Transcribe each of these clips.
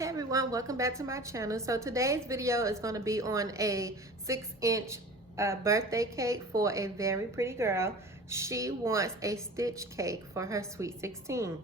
Hey everyone, welcome back to my channel. So today's video is going to be on a 6-inch birthday cake for a very pretty girl. She wants a Stich cake for her sweet 16.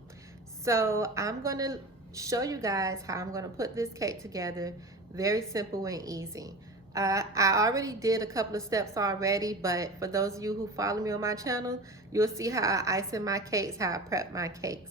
So I'm going to show you guys how I'm going to put this cake together. Very simple and easy. I already did a couple of steps already, but for those of you who follow me on my channel, you'll see how I ice in my cakes, how I prep my cakes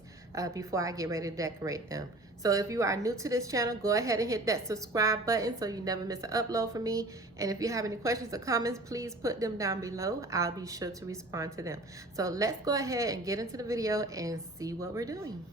before I get ready to decorate them. So if you are new to this channel, go ahead and hit that subscribe button so you never miss an upload from me. And if you have any questions or comments, please put them down below. I'll be sure to respond to them. So let's go ahead and get into the video and see what we're doing.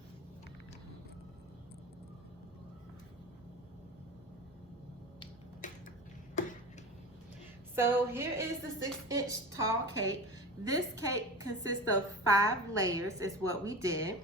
So here is the 6-inch tall cake. This cake consists of 5 layers is what we did.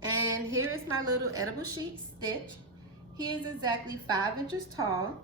And here is my little edible sheet Stich. He is exactly 5 inches tall.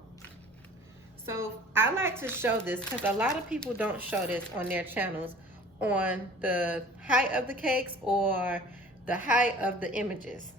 So I like to show this because a lot of people don't show this on their channels on the height of the cakes or the height of the images.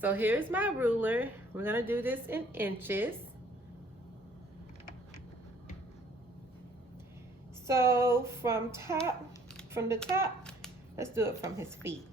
So here's my ruler. We're gonna do this in inches. So from the top, let's do it from his feet,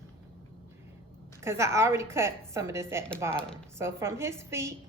because I already cut some of this at the bottom. So from his feet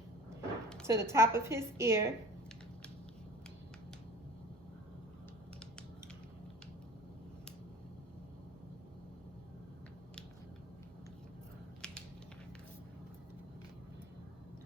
to the top of his ear,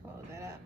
hold that up,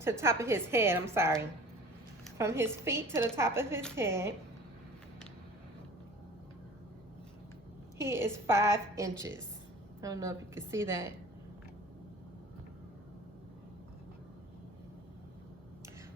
to the top of his head, I'm sorry. From his feet to the top of his head, he is 5 inches. I don't know if you can see that.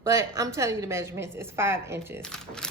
But I'm telling you the measurements, it's 5 inches.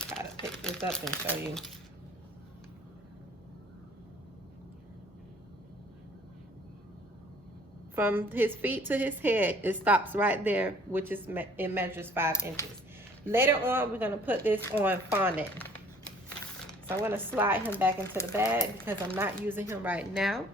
Try to pick this up and show you. From his feet to his head, it stops right there, which is, it measures 5 inches. Later on, we're gonna put this on fondant. So I'm gonna slide him back into the bag because I'm not using him right now.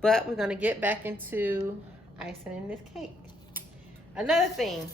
But we're gonna get back into icing in this cake. Another thing,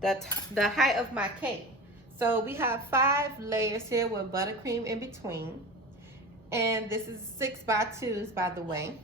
the height of my cake. So we have 5 layers here with buttercream in between. And this is 6x2s, by the way.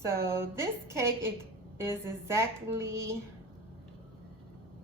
So this cake is exactly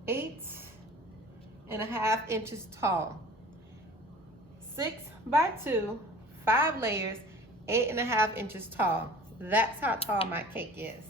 8.5 inches tall. 6x2, 5 layers, 8.5 inches tall. That's how tall my cake is.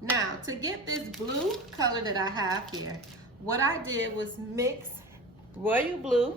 Now, to get this blue color that I have here, what I did was mix royal blue,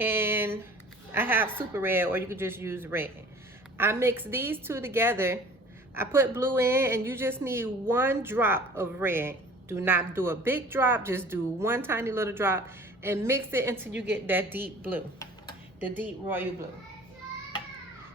and I have super red, or you could just use red. I mixed these two together. I put blue in, and you just need 1 drop of red. Do not do a big drop, just do 1 tiny little drop and mix it until you get that deep blue, the deep royal blue.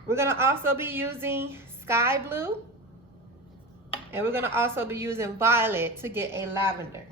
We're gonna also be using Skyblue, and we're gonna also be using violet to get a lavender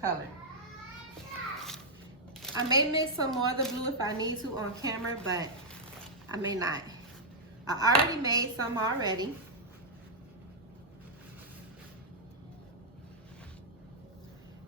color. I may mix some more of the blue if I need to on camera, but I may not. I already made some already.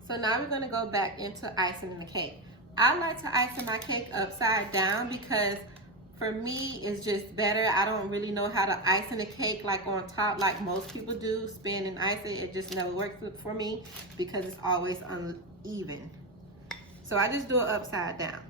So now we're gonna go back into icing in the cake. I like to ice my cake upside down because for me, it's just better. I don't really know how to ice in a cake like on top like most people do, spin and ice it. It just never works for me because it's always uneven. So I just do it upside down.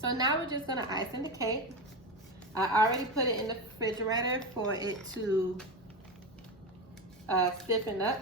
So now we're just gonna ice in the cake. I already put it in the refrigerator for it to stiffen up.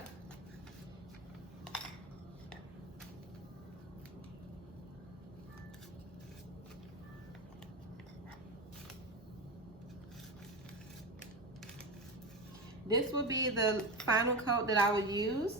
This will be the final coat that I will use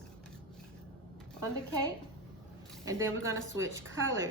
on the cake. And then we're gonna switch colors.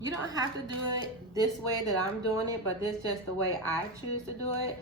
You don't have to do it this way that I'm doing it, but this is just the way I choose to do it.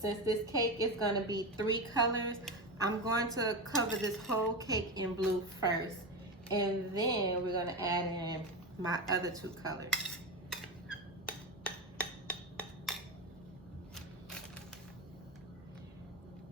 Since this cake is gonna be 3 colors, I'm going to cover this whole cake in blue first. And then we're gonna add in my other 2 colors.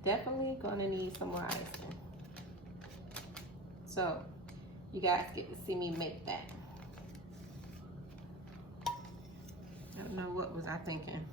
Definitely gonna need some more icing. So you guys get to see me make that. I don't know, what was I thinking?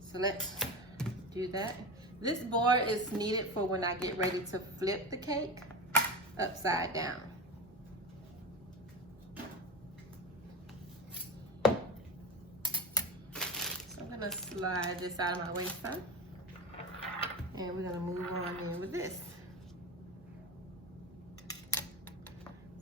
So let's do that. This board is needed for when I get ready to flip the cake upside down. So I'm gonna slide this out of my way some. And we're gonna move on in with this.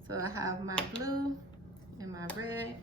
So I have my blue and my red.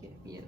Get me a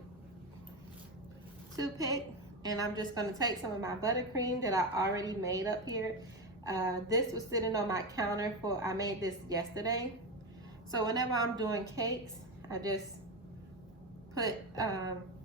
toothpick, and I'm just gonna take some of my buttercream that I already made up here. This was sitting on my counter I made this yesterday. So whenever I'm doing cakes, I just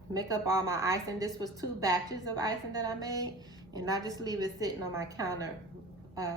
make up all my icing. This was 2 batches of icing that I made, and I just leave it sitting on my counter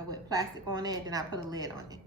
with plastic on it, and then I put a lid on it.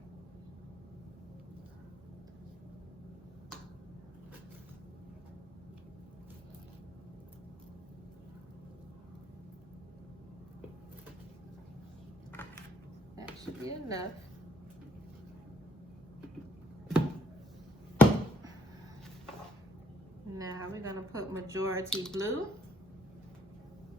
That should be enough. Now we're gonna put majority blue.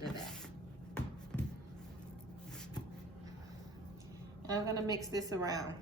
Of that. I'm gonna mix this around.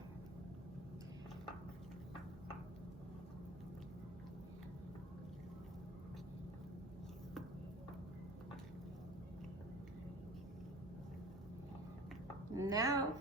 Now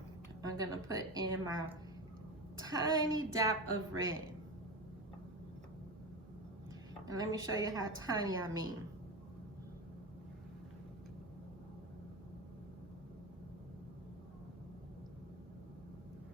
I'm gonna put in my tiny dab of red. And let me show you how tiny I mean.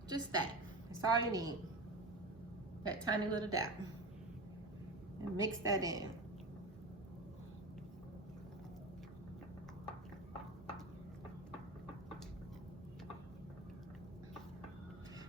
Just that. That's all you need. That tiny little dab. And mix that in.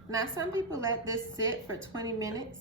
Now some people let this sit for 20 minutes.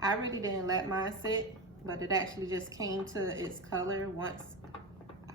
I really didn't let mine sit, but it actually just came to its color once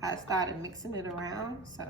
I started mixing it around, so.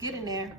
Get in there.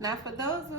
Now for those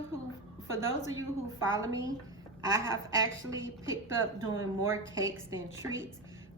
of you who follow me, I have actually picked up doing more cakes than treats.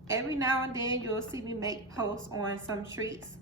Every now and then you'll see me make posts on some treats,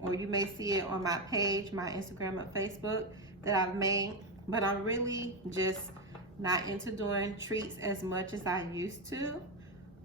or you may see it on my page, my Instagram or Facebook that I've made, but I'm really just not into doing treats as much as I used to,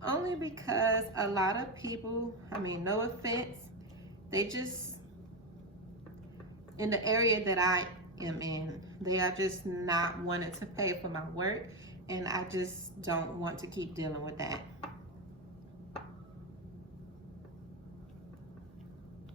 only because a lot of people, I mean, no offense, they just, in the area that I am in, they are just not wanting to pay for my work, and I just don't want to keep dealing with that.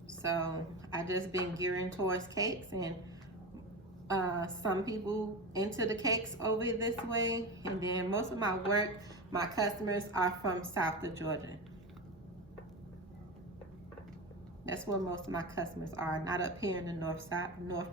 So I just been gearing towards cakes, and some people into the cakes over this way, and then most of my work, my customers are from south of Georgia. That's where most of my customers are, not up here in the north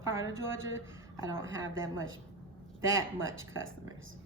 part of Georgia. I don't have that much that much customers.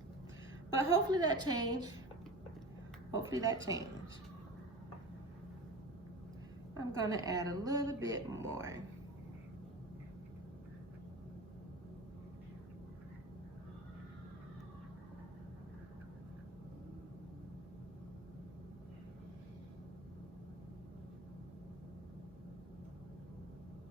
But hopefully that changed. Hopefully that changed. I'm gonna add a little bit more.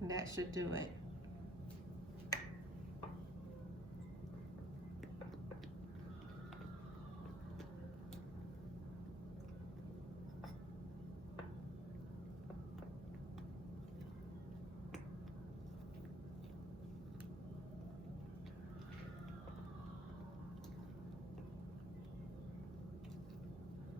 And that should do it.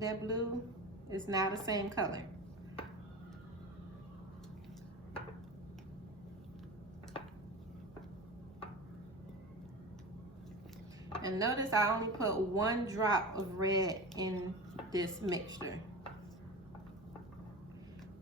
That blue is now the same color. And notice I only put 1 drop of red in this mixture.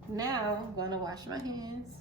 Now I'm gonna wash my hands.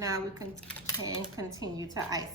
Now we can continue to icing.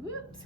Whoops.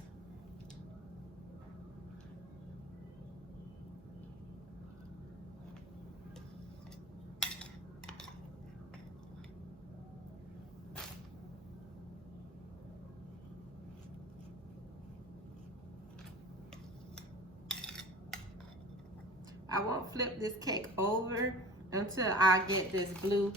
I won't flip this cake over until I get this blue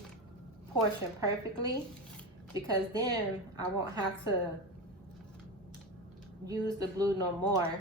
portion perfectly, because then I won't have to use the blue no more.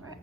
Right.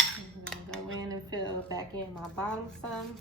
I'm gonna go in and fill back in my bottom some.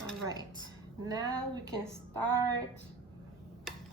All right, now we can start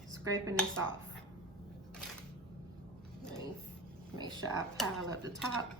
scraping this off. Let me make sure I pile up the top.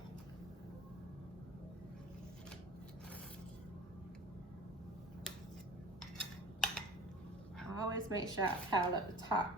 always make sure I pile up the top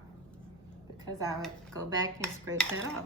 because I'll go back and scrape that off.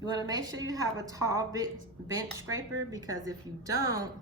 You want to make sure you have a tall bench scraper, because if you don't,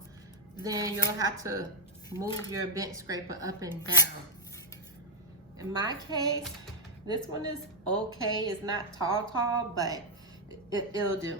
then you'll have to move your bench scraper up and down. In my case, this one is okay. It's not tall, but it'll do.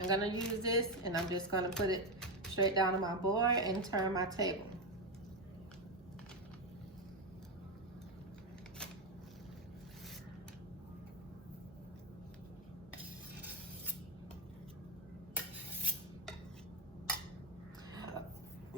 I'm gonna use this and I'm just gonna put it straight down on my board and turn my table.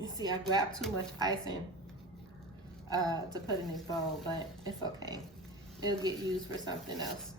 You see, I grabbed too much icing to put in this bowl, but it's okay. It'll get used for something else.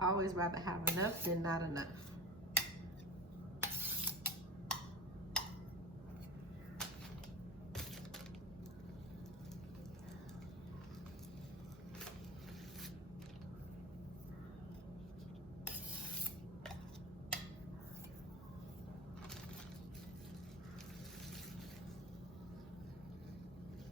I always rather have enough than not enough.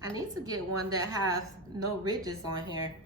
I need to get one that has no ridges on here,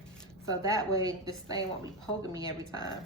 so that way this thing won't be poking me every time.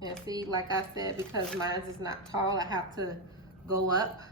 And see, like I said, because mine is not tall, I have to go up.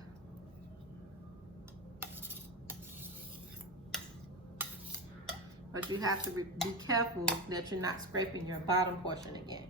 But you have to be careful that you're not scraping your bottom portion again.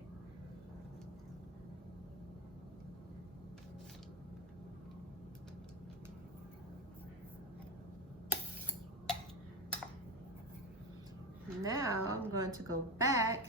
Now I'm going to go back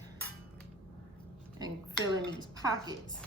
and fill in these pockets.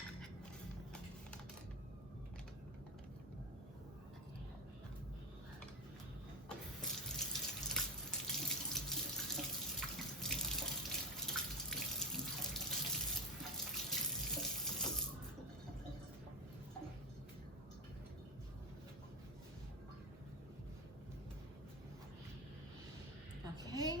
Okay,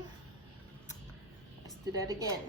let's do that again.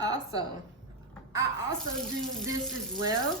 Also, I also do this as well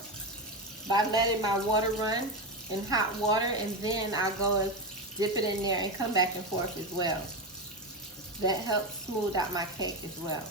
by letting my water run in hot water, and then I go and dip it in there and come back and forth as well. That helps smooth out my cake as well.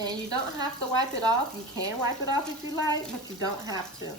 And you don't have to wipe it off. You can wipe it off if you like, but you don't have to.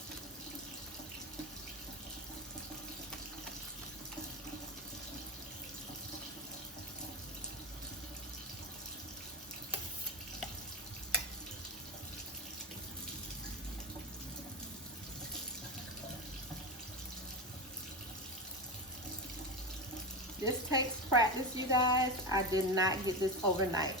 This takes practice, you guys. I did not get this overnight.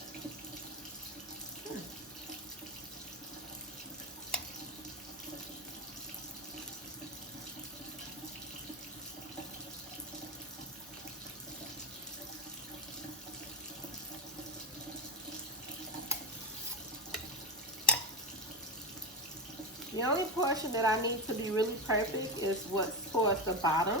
The only portion that I need to be really perfect is what's towards the bottom.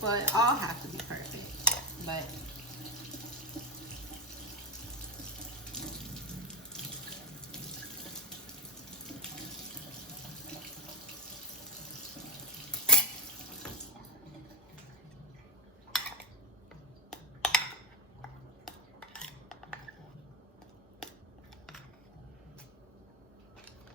Well, it all has to be perfect, but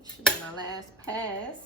this should be my last pass.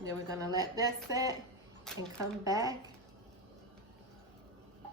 Then we're gonna let that set and come back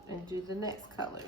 and do the next color.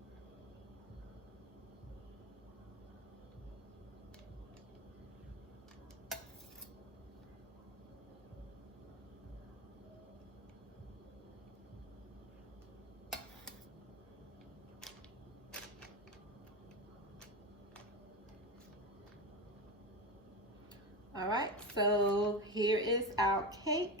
All right, so here is our cake.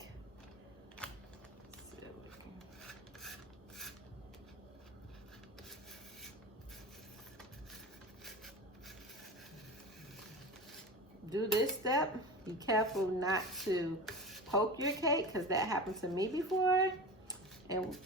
do this step, be careful not to poke your cake, because that happened to me before.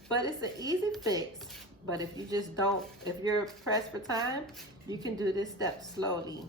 But it's an easy fix. But if you just don't, if you're pressed for time, you can do this step slowly.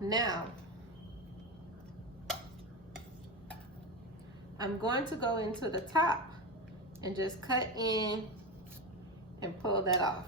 Now, I'm going to go into the top and just cut in and pull that off.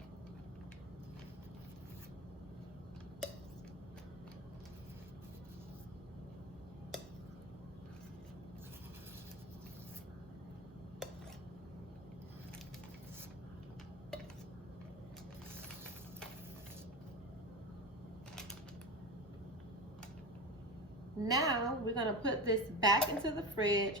Now we're gonna put this back into the fridge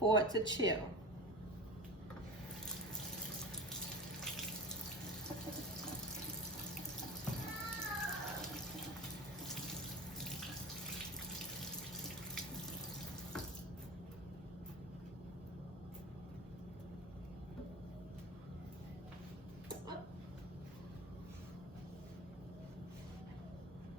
for it to chill.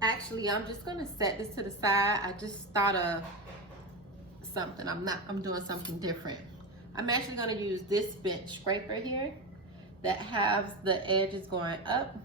Actually, I'm just gonna set this to the side. I just thought of something. I'm doing something different. I'm actually gonna use this bench scraper here that has the edges going up.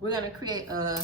We're gonna create a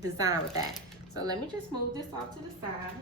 design with that. So let me just move this off to the side,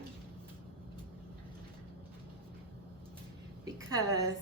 because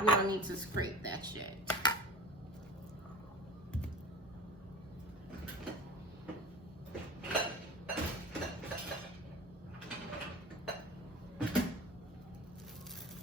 we don't need to scrape that yet.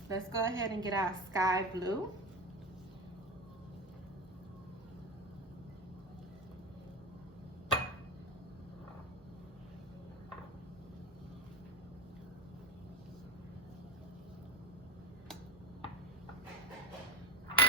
Let's go ahead and get our sky blue.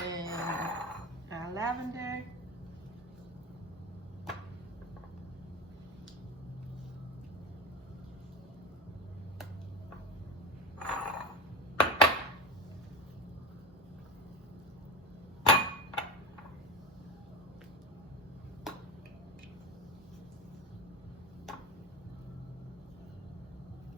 And our lavender.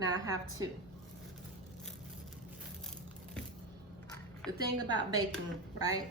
Now I have two. The thing about baking, right?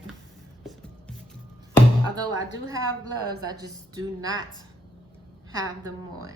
Although I do have gloves, I just do not have them on.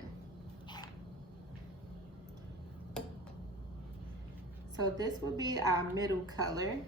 So this will be our middle color.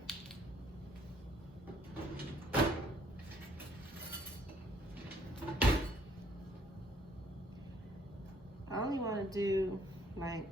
I only want to do like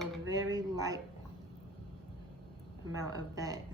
a very light amount of that.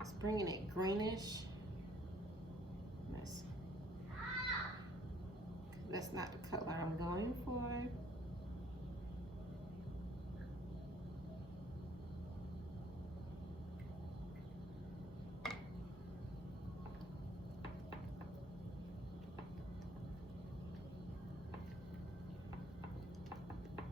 It's bringing it greenish. That's not the color I'm going for.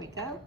we go.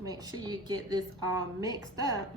Make sure you get this all mixed up,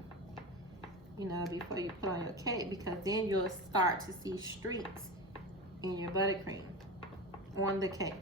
you know, before you put on your cake, because then you'll start to see streaks in your buttercream on the cake.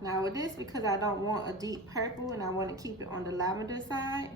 Now with this, because I don't want a deep purple and I want to keep it on the lavender side,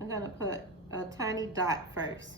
I'm going to put a tiny dot first.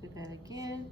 Do that again.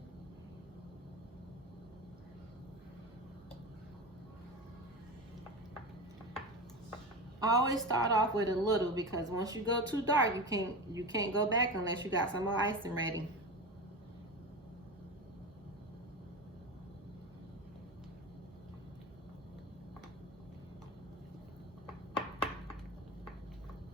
I always start off with a little, because once you go too dark, you can't go back unless you got some more icing ready.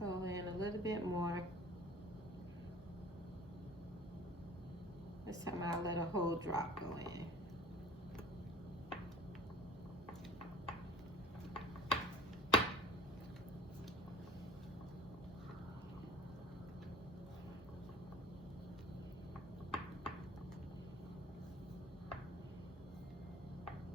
Go in a little bit more. This time I'll let a whole drop go in.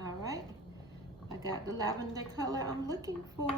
All right, I got the lavender color I'm looking for.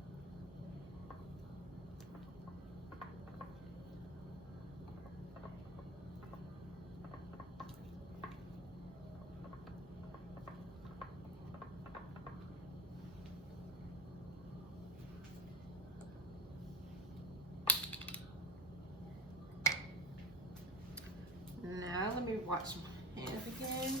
Now let me wash my hands again.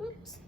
Oops.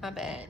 My bad.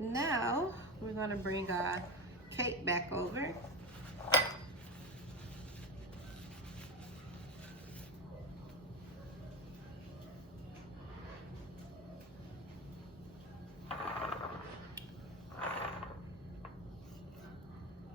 Now we're going to bring our cake back over.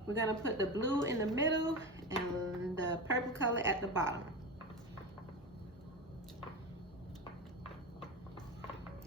We're gonna put the blue in the middle and the purple color at the bottom.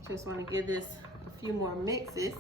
Just want to give this a few more mixes.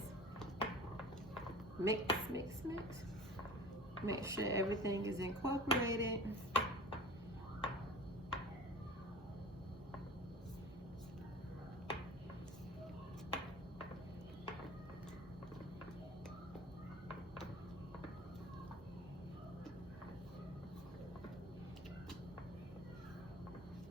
Mix, mix, mix. Make sure everything is incorporated.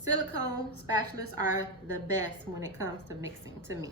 Silicone spatulas are the best when it comes to mixing to me.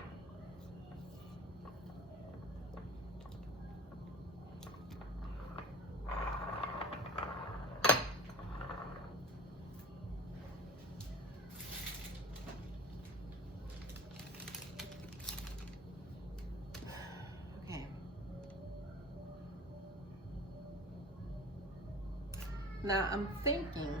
Now I'm thinking,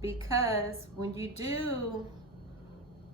because when you do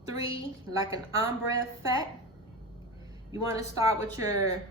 3, like an ombre effect, you want to start with your,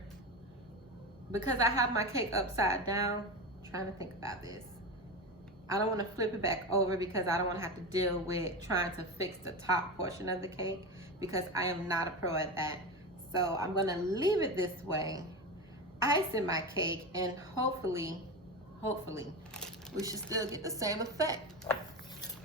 because I have my cake upside down, I'm trying to think about this. I don't want to flip it back over because I don't want to have to deal with trying to fix the top portion of the cake, because I am not a pro at that. So I'm going to leave it this way, icing my cake, and hopefully we should still get the same effect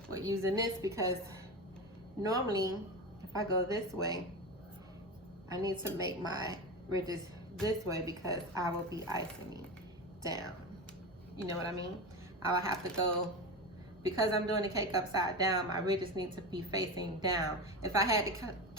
with using this, because normally if I go this way, I need to make my ridges this way because I will be icing down. You know what I mean? I will have to go, because I'm doing the cake upside down, my ridges need to be facing down. If I had the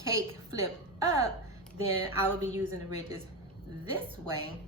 cake flipped up, then I will be using the ridges this way